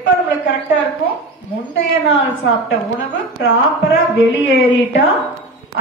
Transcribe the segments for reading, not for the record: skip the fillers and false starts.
எப்ப நம்மளுக்கு கரெக்டா இருக்கும்? முந்தைய நாள் சாப்பிட்ட உணவு ப்ராப்பரா வெளியேறிட்டா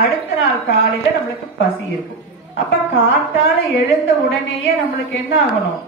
அடுத்த நாள் காலையில நம்மளுக்கு பசி இருக்கும். அப்ப காத்தால எழுந்த உடனேயே நம்மளுக்கு என்ன ஆகணும்?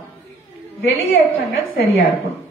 வெளியேற்றங்கள் சரியா இருக்கணும்.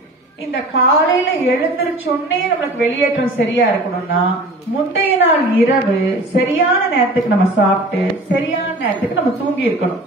இந்த காலையில எழுந்திருச்சொன்னே நம்மளுக்கு வெளியேற்றம் சரியா இருக்கணும்னா முந்தைய நாள் இரவு சரியான நேரத்துக்கு நம்ம சாப்பிட்டு சரியான நேரத்துக்கு நம்ம தூங்கி இருக்கணும்.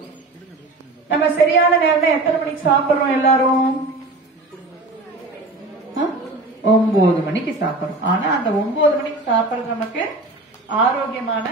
நம்ம சரியான நேரம் எத்தனை மணிக்கு சாப்பிடுறோம்? எல்லாரும் 9 மணிக்கு சாப்பிடுறோம். ஆனா அந்த 9 மணிக்கு சாப்பிடுறது நமக்கு ஆரோக்கியமான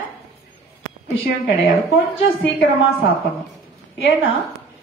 விஷயம் கிடையாது. கொஞ்சம் சீக்கிரமா சாப்பிடணும். ஏன்னா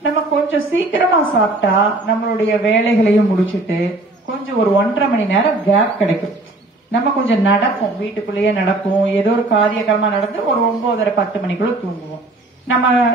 நம்ம கொஞ்சம் சீக்கிரமா சாப்பிட்டா நம்மளுடைய வேலைகளையும் முடிச்சுட்டு கொஞ்சம் ஒரு 1.5 மணி நேரம் கேப் கிடைக்கும். நம்ம கொஞ்சம் நடப்போம், வீட்டுக்குள்ளேயே நடப்போம், ஏதோ ஒரு காரியகரமா நடந்து ஒரு 9:30 10 மணிக்குள்ள தூங்குவோம்.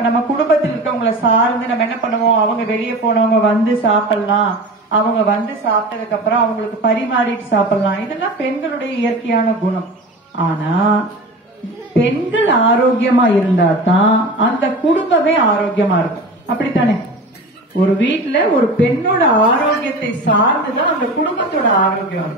நம்ம குடும்பத்தில் இருக்கவங்களை சார்ந்து நம்ம என்ன பண்ணுவோம்? அவங்க வெளியே போனவங்க வந்து சாப்பிடலாம், அவங்க வந்து சாப்பிட்டதுக்கு அப்புறம் அவங்களுக்கு பரிமாறிட்டு சாப்பிடலாம். இதெல்லாம் பெண்களுடைய இயற்கையான குணம். ஆனா பெண்கள் ஆரோக்கியமா இருந்தா தான் அந்த குடும்பமே ஆரோக்கியமா இருக்கும். அப்படித்தானே? ஒரு வீட்டுல ஒரு பெண்ணோட ஆரோக்கியத்தை சார்ந்துதான் அந்த குடும்பத்தோட ஆரோக்கியம்.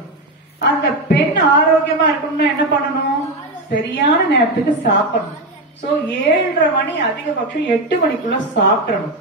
அந்த பெண் ஆரோக்கியமா இருக்கணும்னா என்ன பண்ணணும்? சரியான நேரத்துக்கு சாப்பிடணும். சோ 7:30 மணி அதிகபட்சம் 8 மணிக்குள்ள சாப்பிடணும்.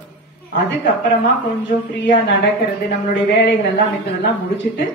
அதுக்கப்புறமா கொஞ்சம் ஃப்ரீயா நடக்கிறது, நம்மளுடைய வேலைகள் எல்லாம் மித்ததெல்லாம் முடிச்சுட்டு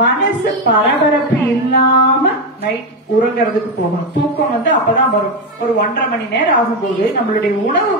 மனசு பரபரப்பு இல்லாம நைட் உறங்குறதுக்கு போகணும். தூக்கம் அப்பதான் வரும். ஒரு 1.5 மணி நேரம் ஆகும்போது நம்மளுடைய உணவு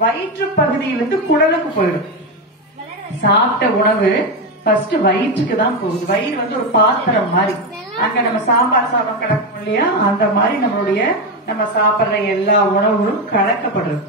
வயிற்று பகுதியிலிருந்து குடலுக்கு போயிடும். சாப்பிட்ட உணவு ஃபர்ஸ்ட் வயிற்றுக்கு தான் போகுது. வயிறு ஒரு பாத்திரம் மாதிரி. அங்க நம்ம சாம்பார் சாதம் கிடக்கும் இல்லையா, அந்த மாதிரி நம்ம சாப்பிடுற எல்லா உணவுகளும் கலக்கப்படுறது.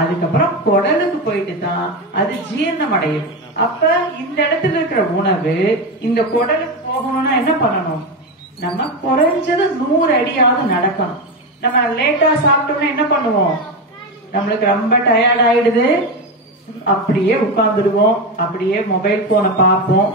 அதுக்கப்புறம் குடலுக்கு போயிட்டு தான் அது ஜீரணம் அடையுது. அப்ப இந்த இடத்துல இருக்கிற உணவு இந்த குடலுக்கு போகணும்னா என்ன பண்ணணும்? நம்ம குறைஞ்சது 100 அடியாவது நடக்கணும். நம்ம லேட்டா சாப்பிட்டோம்னா என்ன பண்ணுவோம்? நம்மளுக்கு ரொம்ப டயர்ட் ஆயிடுது, அப்படியே உட்கார்ந்துடுவோம், அப்படியே மொபைல் போனை பார்ப்போம்,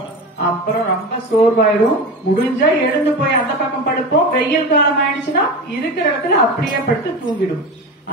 அப்புறம் ரொம்ப சோர்வாயிடும். முடிஞ்சா எழுந்து போய் அந்த பக்கம் படுப்போம். வெயில் காலம் ஆயிடுச்சுன்னா இருக்கிற இடத்துல அப்படியே படுத்து தூங்கிடும்.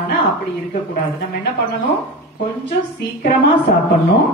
ஆனா அப்படி இருக்க கூடாது. நம்ம என்ன பண்ணணும்? கொஞ்சம் சீக்கிரமா சாப்பிடணும்.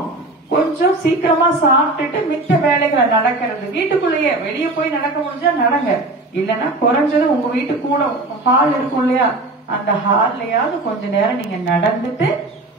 கொஞ்சம் சீக்கிரமா சாப்பிட்டுட்டு மித்த வேலைகளை நடக்கிறது வீட்டுக்குள்ளேயே. வெளியே போய் நடக்க முடிஞ்சா நடங்க, இல்லைன்னா குறைஞ்சது உங்க வீட்டு கூட ஹால் இருக்கும் இல்லையா, அந்த ஹால்லையாவது கொஞ்ச நேரம் நீங்க நடந்துட்டு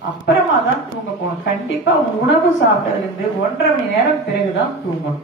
அப்புறமா தான் தூங்க போகணும். கண்டிப்பா உணவு சாப்பிட்டதுல இருந்து 1.5 மணி நேரம் பிறகுதான் தூங்கணும்.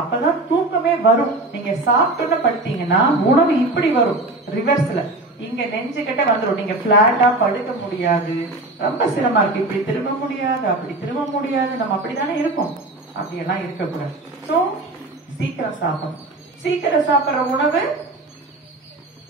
அப்பதான் தூக்கமே வரும். நீங்க சாப்பிட்டு படுத்தீங்கன்னா உணவு இப்படி வரும் ரிவர்ஸ்ல, இங்க நெஞ்சு கிட்ட வந்துடும். நீங்க பிளாட்டா படுக்க முடியாது, ரொம்ப சிரமமா இருக்கு. இப்படி திரும்ப முடியாது, அப்படி திரும்ப முடியாது. நம்ம அப்படித்தானே இருக்கும். அப்படியெல்லாம் இருக்கக்கூடாது. சோ சீக்கிரம் சாப்பிடணும். சீக்கிரம் சாப்பிடுற உணவு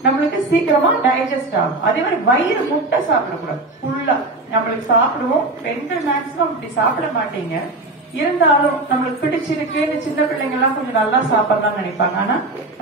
நம்மளுக்கு சீக்கிரமா டைஜஸ்ட் ஆகும். அதே மாதிரி வயிறு முட்டை சாப்பிடக்கூடாது. ஃபுல்லா நம்மளுக்கு சாப்பிடுவோம். பெண்கள் மேக்சிமம் அப்படி சாப்பிட மாட்டீங்க. இருந்தாலும் நம்மளுக்கு பிடிச்சிருக்குன்னு சின்ன பிள்ளைங்க எல்லாம் கொஞ்சம் நல்லா சாப்பிடலாம்னு நினைப்பாங்க. ஆனா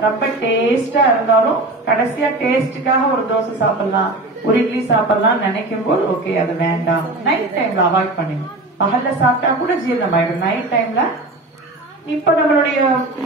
ரொம்ப டேஸ்டா இருந்தாலும் கடைசியா டேஸ்டுக்காக ஒரு தோசை சாப்பிடலாம், ஒரு இட்லி சாப்பிடலாம் நினைக்கும் போது ஓகே அது வேண்டாம். நைட் டைம்ல அவாய்ட் பண்ணுங்க. பகல்ல சாப்பிட்டா கூட ஜீரணம் ஆயிடும். நைட் டைம்ல இப்ப நம்மளுடைய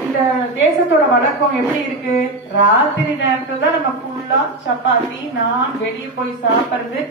இந்த தேசத்தோட வழக்கம் எப்படி இருக்கு? ராத்திரி நேரத்துல தான் நம்ம ஃபுல்லா சப்பாத்தி, நான் வெளியே போய் சாப்பிடுறது.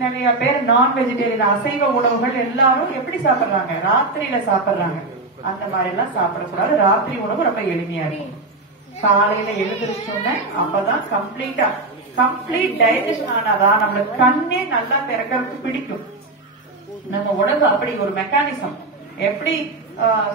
நிறைய பேர் நான் வெஜிடேரியன், அசைவ உணவுகள் எல்லாரும் எப்படி சாப்பிடுறாங்க? ராத்திரியில சாப்பிடுறாங்க. அந்த மாதிரி எல்லாம் சாப்பிடக்கூடாது. ராத்திரி உணவு ரொம்ப எளிமையா இருக்கும். காலையில எழுந்திருச்சோன்னே அப்பதான் கம்ப்ளீட் டைஜஷன் ஆனாதான் நம்மளுக்கு கண்ணே நல்லா திறக்கிறதுக்கு பிடிக்கும். நம்ம உடம்பு அப்படி ஒரு மெக்கானிசம். எப்படி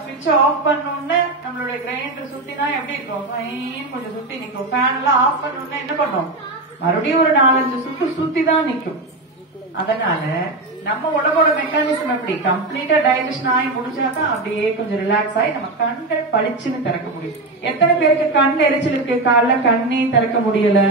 ஸ்விட்ச் ஆஃப் பண்ணோம்னு நம்மளுடைய கிரைண்டர் சுத்தினா எப்படி இருக்கும்? கொஞ்சம் சுத்தி நிக்கும். ஃபேன் எல்லாம் ஆஃப் பண்ணோம்னா என்ன பண்ணும்? மறுபடியும் ஒரு 4-5 சுத்தி தான் நிக்கும். அதனால நம்ம உடம்போட மெக்கானிசம் எப்படி கம்ப்ளீட்டா டைஜஷன் ஆகி முடிஞ்சாதான் அப்படியே கொஞ்சம் ரிலாக்ஸ் ஆகி நம்ம கண்கள் பளிச்சுன்னு திறக்க முடியும். எத்தனை பேருக்கு கண் எரிச்சல் இருக்கு? காலைல கண்ணே திறக்க முடியல.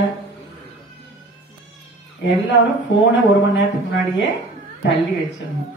எல்லாரும் போனை 1 மணி நேரத்துக்கு முன்னாடியே தள்ளி வச்சிடணும்.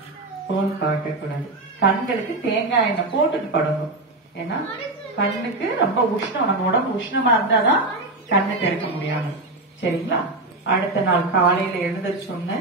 போன் பார்க்க கூடாது. கண்களுக்கு தேங்காய் எண்ணெய் போட்டுட்டு படணும். ஏன்னா கண்ணுக்கு ரொம்ப உஷ்ணம். நம்ம உடம்பு உஷ்ணமா இருந்தாதான் கண்ணு திறக்க முடியாது. சரிங்களா? அடுத்த நாள் காலையில எழுந்திருச்சோன்னு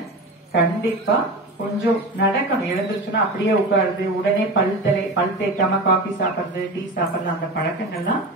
கண்டிப்பா கொஞ்சம் நடக்கணும். எழுந்திருச்சுன்னா அப்படியே உட்காருது, உடனே பல் தேய்க்காம காபி சாப்பிடுறது, டீ சாப்பிடுறது, அந்த பழக்கங்கள்லாம்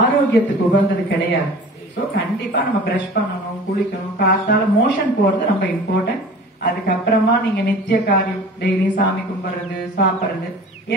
ஆரோக்கியத்துக்கு உகந்தது கிடையாது. சோ கண்டிப்பா நம்ம பிரஷ் பண்ணணும், குளிக்கணும். காத்தால மோஷன் போறது ரொம்ப இம்பார்ட்டன்ட். அதுக்கப்புறமா நீங்க நித்திய காரியம் டெய்லி சாமி கும்பிடுறது, சாப்பிடுறது,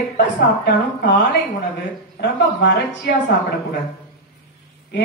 எப்ப சாப்பிட்டாலும் காலை உணவு ரொம்ப வறட்சியா சாப்பிடக்கூடாது.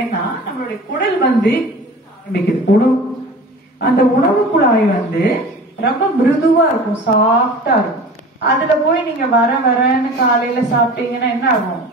ஏன்னா நம்மளுடைய குடல் ஆரம்பிக்குது. அந்த உணவு குழாய் ரொம்ப மிருதுவா இருக்கும், சாஃப்டா இருக்கும். அதுல போய் நீங்க வரன்னு காலையில சாப்பிட்டீங்கன்னா என்ன ஆகும்?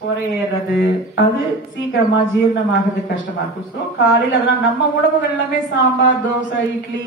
குறையறது, அது சீக்கிரமா ஜீரணமாகிறது கஷ்டமா இருக்கும். ஸோ காலையில அதெல்லாம் நம்ம உணவுகள் எல்லாமே சாம்பார், தோசை, இட்லி,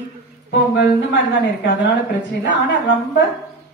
பொங்கல் இந்த மாதிரி தானே இருக்கு. அதனால பிரச்சனை இல்லை. ஆனா ரொம்ப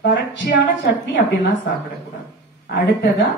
வறட்சியான சட்னி அப்படிலாம் சாப்பிடக்கூடாது. அடுத்ததா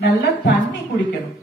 நல்ல தண்ணி குடிக்கணும்.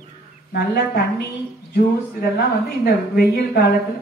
நல்ல தண்ணி, ஜூஸ் இதெல்லாம் இந்த வெயில் காலத்துல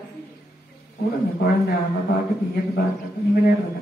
குழந்தை அவங்க பாட்டுக்கு இயல்பு பார்த்து நீ விளையாடுறது.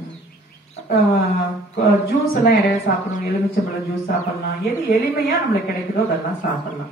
ஜூஸ் எல்லாம் இடையில சாப்பிடணும். எலுமிச்சம்பழம் ஜூஸ் சாப்பிடலாம். எது எளிமையா நம்மளுக்கு கிடைக்குதோ அதெல்லாம் சாப்பிடலாம்.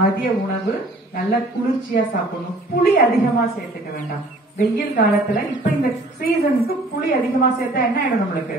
மதிய உணவு நல்ல குளிர்ச்சியா சாப்பிடணும். புளி அதிகமா சேர்த்துக்க வேண்டாம். வெயில் காலத்துல இப்ப இந்த சீசனுக்கு புளி அதிகமா சேர்த்தா என்ன ஆயிடும்? நம்மளுக்கு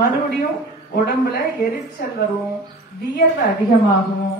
மறுபடியும் உடம்புல எரிச்சல் வரும், வியர்வை அதிகமாகும்,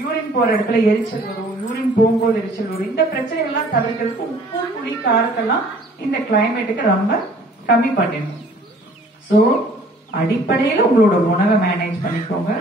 யூரின் போற இடத்துல எரிச்சல் வரும், யூரின் போகும்போது எரிச்சல் வரும். இந்த பிரச்சனை எல்லாம் தவிர்க்கிறதுக்கு உப்பு, புளி, காரத்தெல்லாம் இந்த கிளைமேட்டுக்கு ரொம்ப கம்மி பண்ணிடணும். சோ அடிப்படையில உங்களோட உணவை மேனேஜ் பண்ணிக்கோங்க.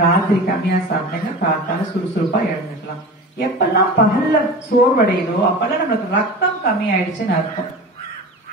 ராத்திரி கம்மியா சாப்பிடுங்க, காத்தால சுறுசுறுப்பா எழுந்துக்கலாம். எப்பெல்லாம் பகல்ல சோர்வடையுதோ அப்பெல்லாம் நம்மளுக்கு ரத்தம் கம்மி ஆயிடுச்சுன்னு அர்த்தம்.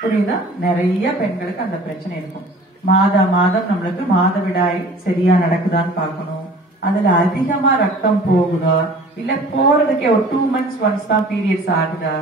புரியுதா? நிறைய பெண்களுக்கு அந்த பிரச்சனை இருக்கும். மாதம் நம்மளுக்கு மாதவிடாய் சரியா நடக்குதான்னு பார்க்கணும். அதுல அதிகமா ரத்தம் போகுதா, இல்ல போறதுக்கே ஒரு 2 months ஒன்ஸ் தான் பீரியட்ஸ் ஆகுதா,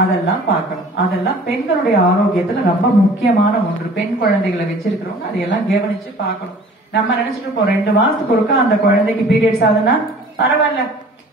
அதெல்லாம் பார்க்கணும். அதெல்லாம் பெண்களுடைய ஆரோக்கியத்துல ரொம்ப முக்கியமான ஒன்று. பெண் குழந்தைகளை வச்சிருக்கிறவங்க அதையெல்லாம் கவனிச்சு பார்க்கணும். நம்ம நினைச்சிட்டு இருப்போம் 2 மாசத்துக்கு ஒருக்கா அந்த குழந்தைக்கு பீரியட்ஸ் ஆகுதுன்னா பரவாயில்ல,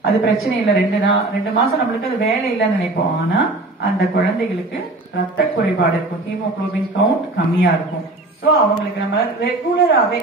அது பிரச்சனை இல்லை, 2 மாசம் நம்மளுக்கு அது வேலை இல்லைன்னு நினைப்போம். ஆனா அந்த குழந்தைகளுக்கு ரத்த குறைபாடு இருக்கும், ஹீமோகுளோபின் கவுண்ட் கம்மியா இருக்கும். சோ அவங்களுக்கு நம்ம ரெகுலராவே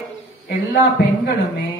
எல்லா பெண்களுமே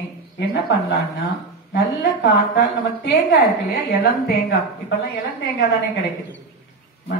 என்ன பண்ணலாம்னா, நல்ல காத்தால் நம்ம தேங்காய் இருக்கு இல்லையா, இளம் தேங்காய், இப்பெல்லாம் இளம் தேங்காய் தானே கிடைக்குது.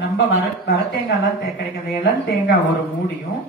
நம்ம வர தேங்காய் எல்லாம் கிடைக்காது. இளம் தேங்காய் ஒரு மூடியும்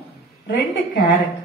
2 கேரட்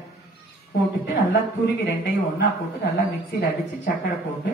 போட்டுட்டு நல்லா துருவி 2ஐயும் ஒன்னா போட்டு நல்லா மிக்சியில அடிச்சு சக்கரை போட்டு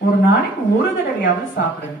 ஒரு நாளைக்கு ஒரு தடவையாவது சாப்பிடுங்க.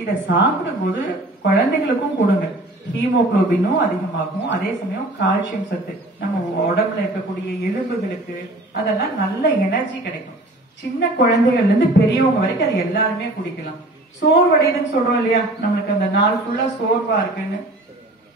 இத சாப்பிடும் போது குழந்தைகளுக்கும் கொடுங்க. ஹீமோகுளோபினும் அதிகமாகும், அதே சமயம் கால்சியம் சத்து நம்ம உடம்புல இருக்கக்கூடிய எலும்புகளுக்கு அதெல்லாம் நல்ல எனர்ஜி கிடைக்கும். சின்ன குழந்தைகள்ல இருந்து பெரியவங்க வரைக்கும் அதை எல்லாருமே குடிக்கலாம். சோர்வடையுதுன்னு சொல்றோம் இல்லையா, நம்மளுக்கு அந்த நாள் ஃபுல்லா சோர்வா இருக்குன்னு,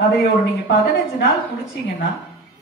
அதை ஒரு நீங்க 15 நாள் குடிச்சீங்கன்னா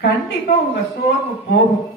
கண்டிப்பா உங்க சோர்வு போகும்.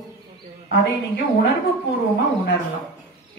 அதை நீங்க உணர்வு பூர்வமா உணரலாம்.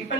இப்ப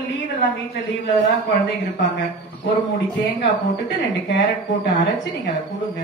வீட்டுல லீவ்ல தான் குழந்தைங்க இருப்பாங்க. ஒரு மூடி தேங்காய் போட்டுட்டு 2 கேரட் போட்டு அரைச்சு நீங்க அதை கொடுங்க.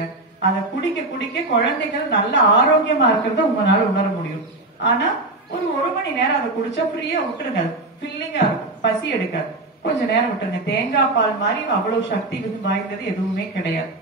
அதை குடிக்க குடிக்க குழந்தைகள் நல்ல ஆரோக்கியமா இருக்கிறத உங்களால உணர முடியும். ஆனா ஒரு மணி நேரம் அதை குடிச்சா ஃப்ரீயா விட்டுருங்க. ஃபில்லிங்கா இருக்கும், பசி எடுக்காது. கொஞ்ச நேரம் விட்டுருங்க. தேங்காய் பால் மாதிரி அவ்வளவு சக்தி வாய்ந்தது எதுவுமே கிடையாது.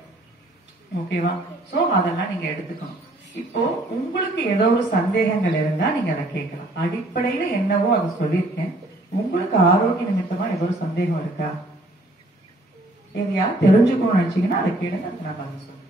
ஓகேவா? சோ அதெல்லாம் நீங்க எடுத்துக்கணும். இப்போ உங்களுக்கு ஏதோ ஒரு சந்தேகங்கள் இருந்தா நீங்க அதை கேட்கலாம். அடிப்படையில என்னவோ அதை சொல்லியிருக்கேன். உங்களுக்கு ஆரோக்கிய நிமித்தமா ஏதோ ஒரு சந்தேகம் இருக்கா, எதையா தெரிஞ்சுக்கணும்னு நினைச்சீங்கன்னா அதை கேளுங்க, நான் பதில் சொல்றேன்.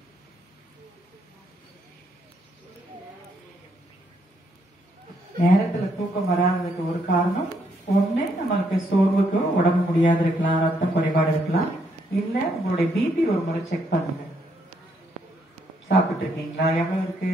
நேரத்துல தூக்கம் வராததுக்கு ஒரு காரணம் ஒண்ணு, நம்மளுக்கு சோர்வுக்கு உடம்பு முடியாது இருக்கலாம், ரத்த குறைபாடு இருக்கலாம். இல்ல உங்களுடைய பிபி ஒரு முறை செக் பண்ணுங்க. சாப்பிட்டு இருக்கீங்களா, எவ்வளவு இருக்கு,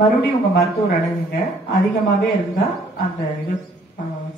மறுபடியும் உங்க மருத்துவர் அணுகுங்க. அதிகமாவே இருந்தா அந்த இது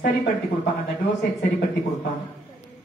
சரிப்படுத்தி கொடுப்பாங்க, அந்த டோசேஜ் சரிப்படுத்தி கொடுப்பாங்க.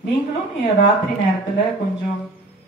நீங்களும் ராத்திரி நேரத்துல கொஞ்சம்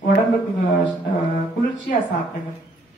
உடம்புக்கு குளிர்ச்சியா சாப்பிடுங்க.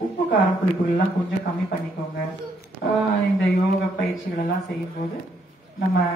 உப்பு காரம் புளிப்புகள் எல்லாம் கொஞ்சம் கம்மி பண்ணிக்கோங்க. இந்த யோக பயிற்சிகள் எல்லாம் செய்யும் போது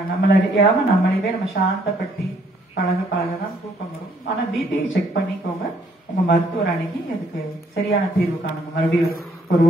நம்மள அறியாம நம்மளையே நம்ம சாந்தப்படுத்தி பழகதான் தூக்கம் வரும். ஆனா பிபி செக் பண்ணிக்கோங்க, உங்க மருத்துவர் அணுகி அதுக்கு சரியான தீர்வு காணுங்க. மறுபடியும்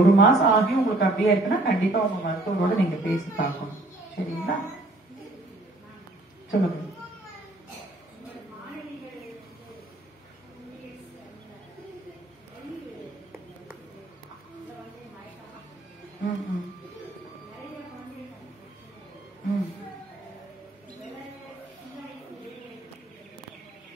ஒரு மாசம் ஆகி உங்களுக்கு அப்படியே இருக்குன்னா கண்டிப்பா உங்க மருத்துவரோட நீங்க பேசி பார்க்கணும். சரிங்களா? சொல்லுங்க.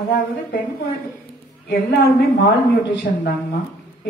அதாவது பெண் குழந்தை எல்லாருமே மால் நியூட்ரிஷன் தாங்கம்மா.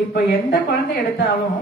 இப்ப எந்த குழந்தை எடுத்தாலும்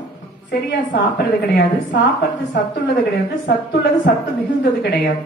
சரியா சாப்பிடுறது கிடையாது, சாப்பிடுறது சத்துள்ளது கிடையாது, சத்துள்ளது சத்து மிகுந்தது கிடையாது.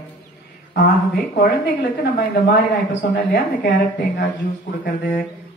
ஆகவே குழந்தைகளுக்கு நம்ம இந்த மாதிரி நான் இப்ப சொன்னேன் இல்லையா, இந்த கேரட் தேங்காய் ஜூஸ் கொடுக்கறது,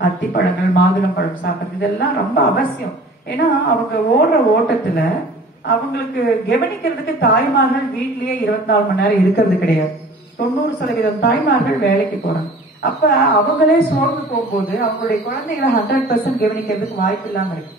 அத்திப்பழங்கள், மாதுளம் பழம் சாப்பிடுறது இதெல்லாம் ரொம்ப அவசியம். ஏன்னா அவங்க ஓடுற ஓட்டத்துல அவங்களுக்கு கவனிக்கிறதுக்கு தாய்மார்கள் வீட்லயே 24 மணி நேரம் இருக்கிறது கிடையாது. 90% தாய்மார்கள் வேலைக்கு போறாங்க. அப்ப அவங்களே சோர்ந்து போகும்போது அவங்களுடைய குழந்தைகளை 100% கவனிக்கிறதுக்கு வாய்ப்பு இல்லாம இருக்கு.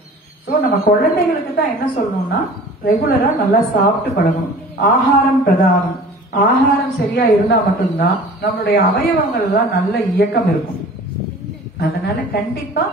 சோ நம்ம குழந்தைகளுக்கு தான் என்ன சொல்லணும்னா, ரெகுலரா நல்லா சாப்பிட்டு பழகணும். ஆகாரம் பிரதானம். ஆகாரம் சரியா இருந்தா மட்டும்தான் நம்மளுடைய அவயவங்கள் எல்லாம் நல்ல இயக்கம் இருக்கும். அதனால கண்டிப்பா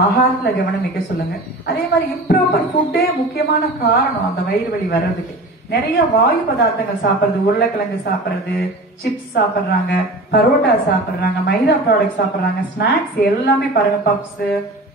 ஆகாரத்துல கவனம் வைக்க சொல்லுங்க. அதே மாதிரி இம்ப்ராப்பர் ஃபுட்டே முக்கியமான காரணம் அந்த வயிறு வலி வர்றதுக்கு. நிறைய வாயு பதார்த்தங்கள் சாப்பிடுறது, உருளைக்கிழங்கு சாப்பிடுறது, சிப்ஸ் சாப்பிடுறாங்க, பரோட்டா சாப்பிடுறாங்க, மைதா ப்ராடக்ட் சாப்பிடுறாங்க, ஸ்நாக்ஸ் எல்லாமே பாருங்க, பப்ஸ்,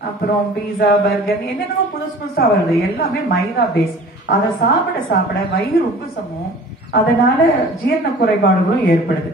அப்புறம் பீஸா, பர்கர், என்னென்னமோ புதுசு புதுசா வருது, எல்லாமே மைதா பேஸ். அதை சாப்பிட சாப்பிட வயிறு உப்புசமும் அதனால ஜீரண குறைபாடுகளும் ஏற்படுது.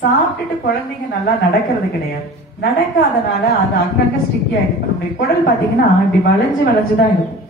சாப்பிட்டுட்டு குழந்தைங்க நல்லா நடக்கிறது கிடையாது. நடக்காதனால அது அங்கங்க ஸ்டிக்கி ஆயிடுது. நம்முடைய குடல் பாத்தீங்கன்னா இப்படி வளைஞ்சு வளைஞ்சுதான் இருக்கும்.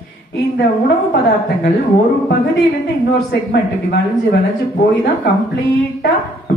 இந்த உணவு பதார்த்தங்கள் ஒரு பகுதியிலிருந்து இன்னொரு செக்மெண்ட் இப்படி வளைஞ்சு வளைஞ்சு போய் தான் கம்ப்ளீட்டா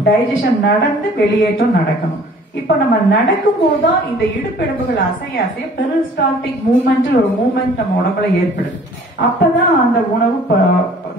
டைஜஷன் நடந்து வெளியேற்றம் நடக்கணும். இப்ப நம்ம நடக்கும் போதுதான் இந்த இடுப்பெலும்புகள் அசைய அசைய பெரிஸ்டால்டிக் மூவ்மெண்ட் ஒரு மூவ்மெண்ட் நம்ம உடம்புல ஏற்படுது. அப்பதான் அந்த உணவு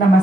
நம்ம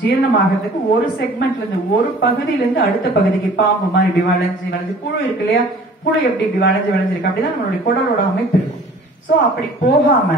ஜீரணமாகிறதுக்கு ஒரு செக்மெண்ட்ல இருந்து ஒரு பகுதியில இருந்து அடுத்த பகுதிக்கு பாம்பு மாதிரி இப்படி வளைஞ்சு வளைஞ்சு, புழு இருக்கு இல்லையா, புழு எப்படி வளைஞ்சு வளைஞ்சிருக்கு அப்படிதான் நம்மளுடைய குடலோட அமைப்பு இருக்கும். சோ அப்படி போகாம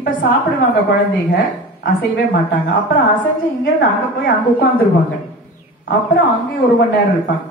இப்ப சாப்பிடுவாங்க குழந்தைங்க, அசையவே மாட்டாங்க. அப்புறம் அசைஞ்சு இங்க இருந்து அங்க போய் அங்க உட்கார்ந்துருவாங்க. அப்புறம் அங்கேயும் 1 மணி நேரம் இருப்பாங்க.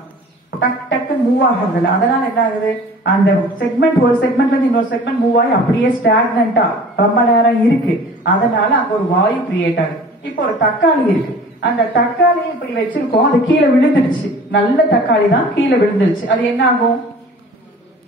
டக் டக்கு மூவ் ஆகுறது இல்லை. அதனால என்ன ஆகுது, அந்த செக்மெண்ட் ஒரு செக்மெண்ட்ல இருந்து இன்னொரு செக்மெண்ட் மூவ் ஆகி அப்படியே ஸ்டாக்னண்டா ரொம்ப நேரம் இருக்கு. அதனால அங்க ஒரு வாயு கிரியேட் ஆகுது. இப்போ ஒரு தக்காளி இருக்கு, அந்த தக்காளி இப்படி வச்சிருக்கோம், அது கீழே விழுந்துடுச்சு. நல்ல தக்காளி தான் கீழே விழுந்துருச்சு. அது என்ன ஆகும்,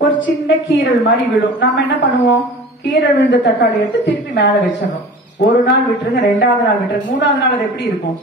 ஒரு சின்ன கீரல் மாதிரி விழும். நம்ம என்ன பண்ணுவோம், கீரல் விழுந்த தக்காளி எடுத்து திருப்பி மேல வச்சிடறோம். ஒரு நாள் விட்டுருங்க, 2வது நாள் விட்டுருங்க, 3வது நாள் அது எப்படி இருக்கும்,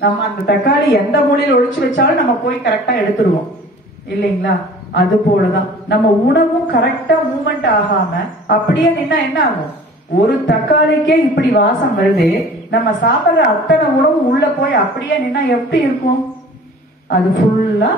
நம்ம அந்த தக்காளி எந்த மூலையில ஒழிச்சு வச்சாலும் நம்ம போய் கரெக்டா எடுத்துருவோம் இல்லைங்களா? அது போலதான் நம்ம உணவும் கரெக்டா மூவ்மெண்ட் ஆகாம அப்படியே நின்னா என்ன ஆகும், ஒரு தக்காளிக்கே இப்படி வாசம் வருது, நம்ம சாப்பிடுற அத்தனை உணவு உள்ள போய் அப்படியே நின்னா எப்படி இருக்கும், அது ஃபுல்லா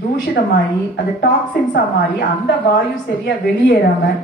தூஷிதமாயி அது டாக்ஸின்ஸா மாறி அந்த வாயு சரியா வெளியேறாம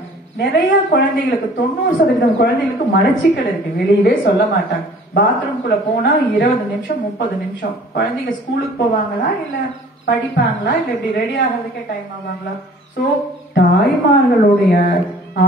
நிறைய குழந்தைகளுக்கு 90% குழந்தைகளுக்கு மலச்சிக்கல் இருக்கு, வெளியவே சொல்ல மாட்டாங்க. பாத்ரூம்குள்ள போனா 20 நிமிஷம் 30 நிமிஷம். குழந்தைங்க ஸ்கூலுக்கு போவாங்களா இல்ல படிப்பாங்களா இல்ல இப்படி ரெடி ஆகிறதுக்கே டைம் ஆவாங்களா? சோ தாய்மார்களுடைய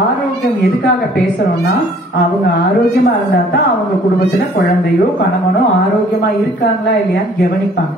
ஆரோக்கியம் எதுக்காக பேசுறோம்னா, அவங்க ஆரோக்கியமா இருந்தா தான் அவங்க குடும்பத்துல குழந்தையோ கணவனோ ஆரோக்கியமா இருக்காங்களா இல்லையான்னு கவனிப்பாங்க.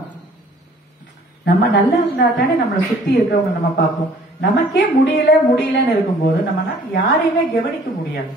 நம்ம நல்லா இருந்தா தானே நம்மளை சுத்தி இருக்கிறவங்க நம்ம பார்ப்போம். நமக்கே முடியலன்னு இருக்கும்போது நம்ம யாரையுமே கவனிக்க முடியாது.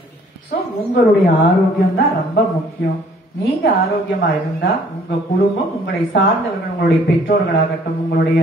சோ உங்களுடைய ஆரோக்கியம் தான் ரொம்ப முக்கியம். நீங்க ஆரோக்கியமா இருந்தா உங்க குடும்பம், உங்களை சார்ந்தவர்கள், உங்களுடைய பெற்றோர்களாகட்டும், உங்களுடைய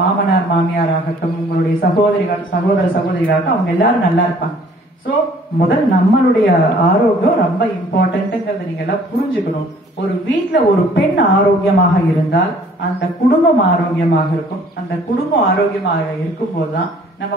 மாமனார் மாமியார் ஆகட்டும், உங்களுடைய சகோதர சகோதரிகளாகட்டும், அவங்க எல்லாரும் நல்லா இருப்பாங்க. சோ முதல் நம்மளுடைய ஆரோக்கியம் ரொம்ப இம்பார்ட்டன்ட்ங்கிறத நீங்க எல்லாம் புரிஞ்சுக்கணும். ஒரு வீட்டுல ஒரு பெண் ஆரோக்கியமாக இருந்தால் அந்த குடும்பம் ஆரோக்கியமாக இருக்கும். அந்த குடும்பம் ஆரோக்கியமாக இருக்கும் போதுதான் நம்ம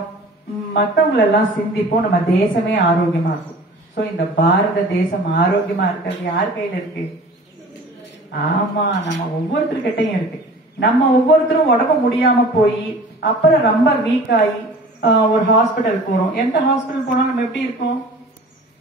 மத்தவங்களை எல்லாம் சிந்திப்போம், நம்ம தேசமே ஆரோக்கியமா இருக்கும். சோ இந்த பாரத தேசம் ஆரோக்கியமா இருக்கிறது யார் கையில இருக்கு? ஆமா, நம்ம ஒவ்வொருத்தருக்கிட்டையும் இருக்கு. நம்ம ஒவ்வொருத்தரும் உடம்பு முடியாம போய் அப்புறம் ரொம்ப வீக் ஆகி ஒரு ஹாஸ்பிட்டல் போறோம். எந்த ஹாஸ்பிட்டல் போனா நம்ம எப்படி இருக்கோம்,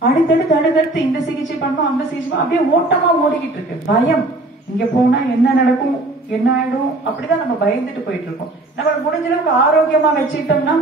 அடுத்தடுத்து இந்த சிகிச்சை பண்ணோம் அந்த சிகிச்சை, அப்படியே ஓட்டமா ஓடிக்கிட்டு இருக்கு. பயம், இங்க போனா என்ன நடக்கும் என்ன ஆயிடும், அப்படிதான் நம்ம பயந்துட்டு போயிட்டு இருக்கோம். நம்ம முடிஞ்ச அளவுக்கு ஆரோக்கியமா வச்சுக்கிட்டோம்னா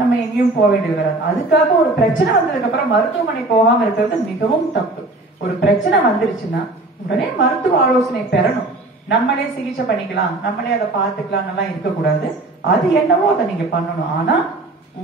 நம்ம எங்கேயும் போக வேண்டியது வராது. அதுக்காக ஒரு பிரச்சனை வந்ததுக்கு அப்புறம் மருத்துவமனை போகாம இருக்கிறது மிகவும் தப்பு. ஒரு பிரச்சனை வந்துருச்சுன்னா உடனே மருத்துவ ஆலோசனை பெறணும். நம்மளே சிகிச்சை பண்ணிக்கலாம், நம்மளே அதை பார்த்துக்கலாம் எல்லாம் இருக்கக்கூடாது. அது என்னவோ அதை நீங்க பண்ணணும். ஆனா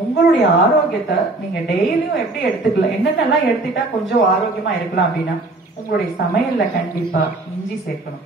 உங்களுடைய ஆரோக்கியத்தை நீங்க டெய்லியும் எப்படி எடுத்துக்கலாம், என்னென்னலாம் எடுத்துட்டா கொஞ்சம் ஆரோக்கியமா இருக்கலாம் அப்படின்னா, உங்களுடைய சமையல்ல கண்டிப்பா இஞ்சி சேர்க்கணும்.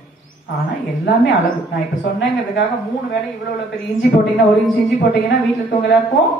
ஆனா எல்லாமே அளவு. நான் இப்ப சொன்னேங்கிறதுக்காக 3 வேளை இவ்வளவு பெரிய இஞ்சி போட்டீங்கன்னா, 1 இன்ச் இஞ்சி போட்டீங்கன்னா வீட்டுல இருக்கவங்க எல்லாருக்கும்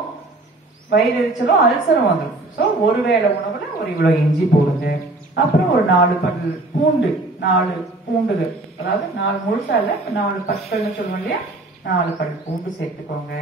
வயிறு எரிச்சலும் அல்சரும் வந்துடும். சோ ஒரு வேளை உணவுல ஒரு இவ்வளவு இஞ்சி போடுங்க. அப்புறம் ஒரு 4 பல் பூண்டு, 4 பூண்டுகள், அதாவது 4 முழுசா இல்ல, 4 பற்கள்னு சொல்லுவோம் இல்லையா, 4 பல் பூண்டு சேர்த்துக்கோங்க.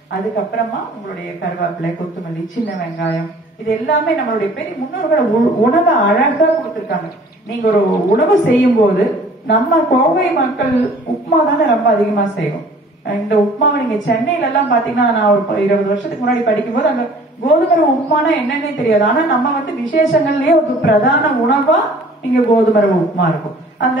அதுக்கப்புறமா உங்களுடைய கருவேப்பிலை, கொத்தமல்லி, சின்ன வெங்காயம், இது எல்லாமே நம்மளுடைய பெரிய முன்னோர்கள் உணவை அழகா கொடுத்திருக்காங்க. நீங்க ஒரு உணவு செய்யும் போது, நம்ம கோவை மக்கள் உப்புமா தானே ரொம்ப அதிகமா செய்வோம். இந்த உப்புமாவை நீங்க சென்னையில எல்லாம் பாத்தீங்கன்னா, நான் ஒரு 20 வருஷத்துக்கு முன்னாடி படிக்கும் போது அங்க கோதுமை ரவை உப்புமானா என்னன்னே தெரியாது. ஆனா நம்ம வந்து விசேஷங்கள்லயே ஒரு பிரதான உணவா இங்க கோதுமை ரவை உப்புமா இருக்கும். அந்த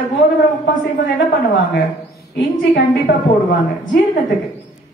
கோதுமை ரவை உப்புமா செய்யும்போது என்ன பண்ணுவாங்க, இஞ்சி கண்டிப்பா போடுவாங்க ஜீரணத்துக்கு.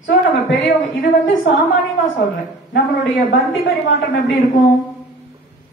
சோ நம்ம பெரியவங்க இது வந்து சாமானியமா சொல்றேன். நம்மளுடைய பந்தி பரிமாற்றம் எப்படி இருக்கும்,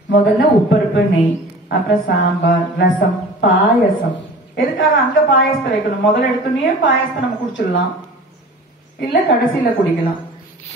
முதல்ல உப்பருப்பு நெய், அப்புறம் சாம்பார், ரசம், பாயசம். எதுக்காக அங்க பாயசத்தை வைக்கணும், முதல்ல எடுத்துனே பாயசத்தை நம்ம குடிச்சிடலாம், இல்ல கடைசியில குடிக்கலாம்.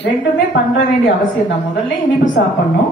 ரெண்டுமே பண்ற வேண்டிய அவசியம் தான். முதல்ல இனிப்பு சாப்பிடணும்,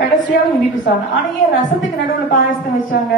கடைசியாவும் இனிப்பு சாப்பிடணும். ஆனா ஏன் ரசத்துக்கு நடுவில் பாயசத்தை வச்சாங்க,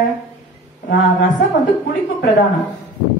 ரசம் வந்து புளிப்பு பிரதானம்.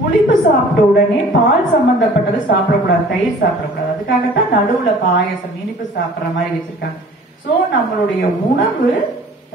புளிப்பு சாப்பிட்ட உடனே பால் சம்பந்தப்பட்டது சாப்பிடக்கூடாது, தயிர் சாப்பிடக்கூடாது. அதுக்காகத்தான் நடுவுல பாயசம் இனிப்பு சாப்பிடுற மாதிரி வச்சிருக்காங்க. சோ நம்மளுடைய உணவு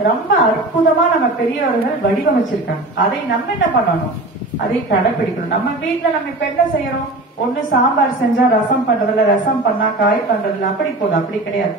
ரொம்ப அற்புதமா நம்ம பெரியவர்கள் வடிவமைச்சிருக்காங்க. அதை நம்ம என்ன பண்ணணும், அதை கடைபிடிக்கணும். நம்ம வீட்டுல நம்ம இப்ப என்ன செய்யறோம், ஒண்ணு சாம்பார் செஞ்சா ரசம் பண்றதில்ல, ரசம் பண்ணா காய் பண்றதில்ல, அப்படி போதும். அப்படி கிடையாது.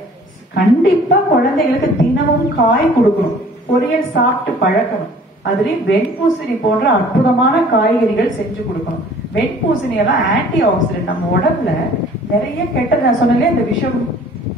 கண்டிப்பா குழந்தைகளுக்கு தினமும் காய் கொடுக்கணும், பொரியல் சாப்பிட்டு பழக்கணும். அதுலயும் வெண்பூசணி போன்ற அற்புதமான காய்கறிகள் செஞ்சு கொடுக்கணும். வெண்பூசணி எல்லாம் ஆன்டி ஆக்சிடென்ட், நம்ம உடம்புல நிறைய கெட்டது, நான் சொன்னேன் இந்த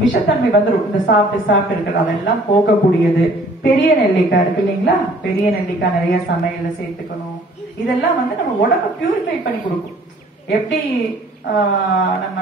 விஷத்தன்மை வந்துடும் இந்த சாப்பிட்டு இருக்கிறது, அதெல்லாம் போக்கக்கூடியது. பெரிய நெல்லிக்காய் இருக்கு இல்லைங்களா, பெரிய நெல்லிக்காய் நிறைய சமையல்ல சேர்த்துக்கணும். இதெல்லாம் வந்து நம்ம உடம்ப பியூரிஃபை பண்ணி கொடுக்கும். எப்படி நம்ம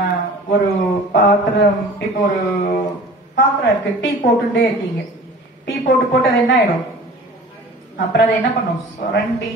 ஒரு பாத்திரம், இப்போ ஒரு பாத்திரம் இருக்கு, டீ போட்டுட்டே இருக்கீங்க, டீ போட்டு அது என்ன ஆயிடும், அப்புறம் அதை என்ன பண்ணும், சுரண்டி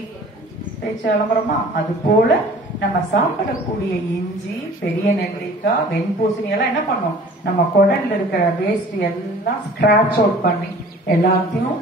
தேய்ச்சி விளம்பரமா. அது போல நம்ம சாப்பிடக்கூடிய இஞ்சி, பெரிய நெல்லிக்காய், வெண்பூசணி எல்லாம் என்ன பண்ணும், நம்ம குடல்ல இருக்கிற வேஸ்ட் எல்லாம் ஸ்கிராச் அவுட் பண்ணி எல்லாத்தையும்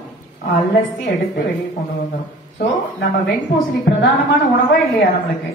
அலசி எடுத்து வெளியே கொண்டு வந்துடும். சோ நம்ம வெண்பூசணி பிரதானமான உணவா இல்லையா நம்மளுக்கு.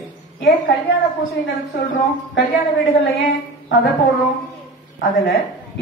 ஏன் கல்யாண பூசணி சொல்றோம், கல்யாண வீடுகள்ல ஏன் அதை போடுறோம், அதுல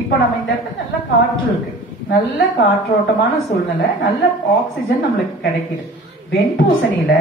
இப்ப நம்ம இந்த இடத்துல நல்ல காற்று இருக்கு, நல்ல காற்றோட்டமான சூழ்நிலை, நல்ல ஆக்சிஜன் நம்மளுக்கு கிடைக்குது. வெண்பூசணியில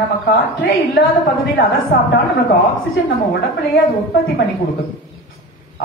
நம்ம காற்றே இல்லாத பகுதியில் அதை சாப்பிட்டாலும் நம்மளுக்கு ஆக்சிஜன் நம்ம உடம்புலயே அது உற்பத்தி பண்ணி கொடுக்குது.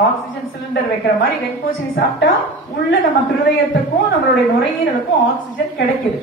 ஆக்சிஜன் சிலிண்டர் வைக்கிற மாதிரி வெண்பூசணி சாப்பிட்டா உள்ள நம்ம ஹிருதயத்துக்கும் நம்மளுடைய நுரையீரலுக்கும் ஆக்சிஜன் கிடைக்குது.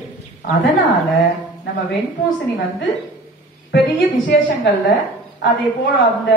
அதனால நம்ம வெண்பூசணி வந்து பெரிய விசேஷங்கள்ல அதே போல அந்த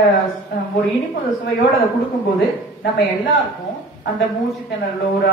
ஒரு இனிப்பு சுவையோட அதை கொடுக்கும் போது நம்ம எல்லாருக்கும் அந்த மூச்சு திணறலோ ஒரு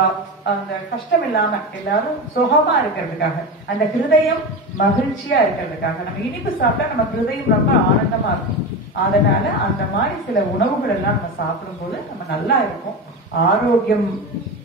அந்த கஷ்டம் இல்லாம எல்லாரும் சுகமா இருக்கிறதுக்காக, அந்த ஹிருதயம் மகிழ்ச்சியா இருக்கிறதுக்காக நம்ம இனிப்பு சாப்பிட்டா நம்ம ஹிருதயம் ரொம்ப ஆனந்தமா இருக்கும். அதனால அந்த மாதிரி சில உணவுகள் எல்லாம் நம்ம சாப்பிடும் போது நம்ம நல்லா இருக்கும். ஆரோக்கியம்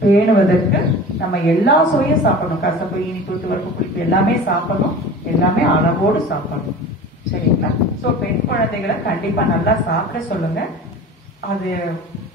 பேணுவதற்கு நம்ம எல்லா சுவையும் சாப்பிடணும், கசப்பு, இனிப்பு, துவர்ப்பு, புளிப்பு எல்லாமே சாப்பிடணும், எல்லாமே அளவோடு சாப்பிடணும். சரிங்களா? சோ பெண் குழந்தைகளை கண்டிப்பா நல்லா சாப்பிட சொல்லுங்க. அது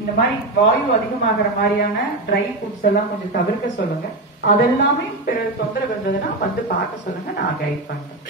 இந்த மாதிரி வாயு அதிகமாகிற மாதிரியான ட்ரை ஃபுட்ஸ் எல்லாம் கொஞ்சம் தவிர்க்க சொல்லுங்க. அதெல்லாமே பிறகு தொந்தரவு இருந்ததுன்னா வந்து பார்க்க சொல்லுங்க, நான் கைட் பண்றேன்.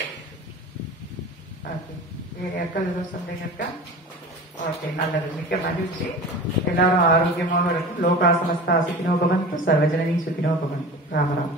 ஓகே, வேற யாருக்காவது ஏதோ சந்தேகம் இருக்கா? ஓகே, நல்லது, மிக்க மகிழ்ச்சி. எல்லாரும் ஆரோக்கியமாக இருக்கும். லோகா சமஸ்தா சுகினோ பவந்து, சர்வஜனனி சுகினோ பவந்து. ராமராம்.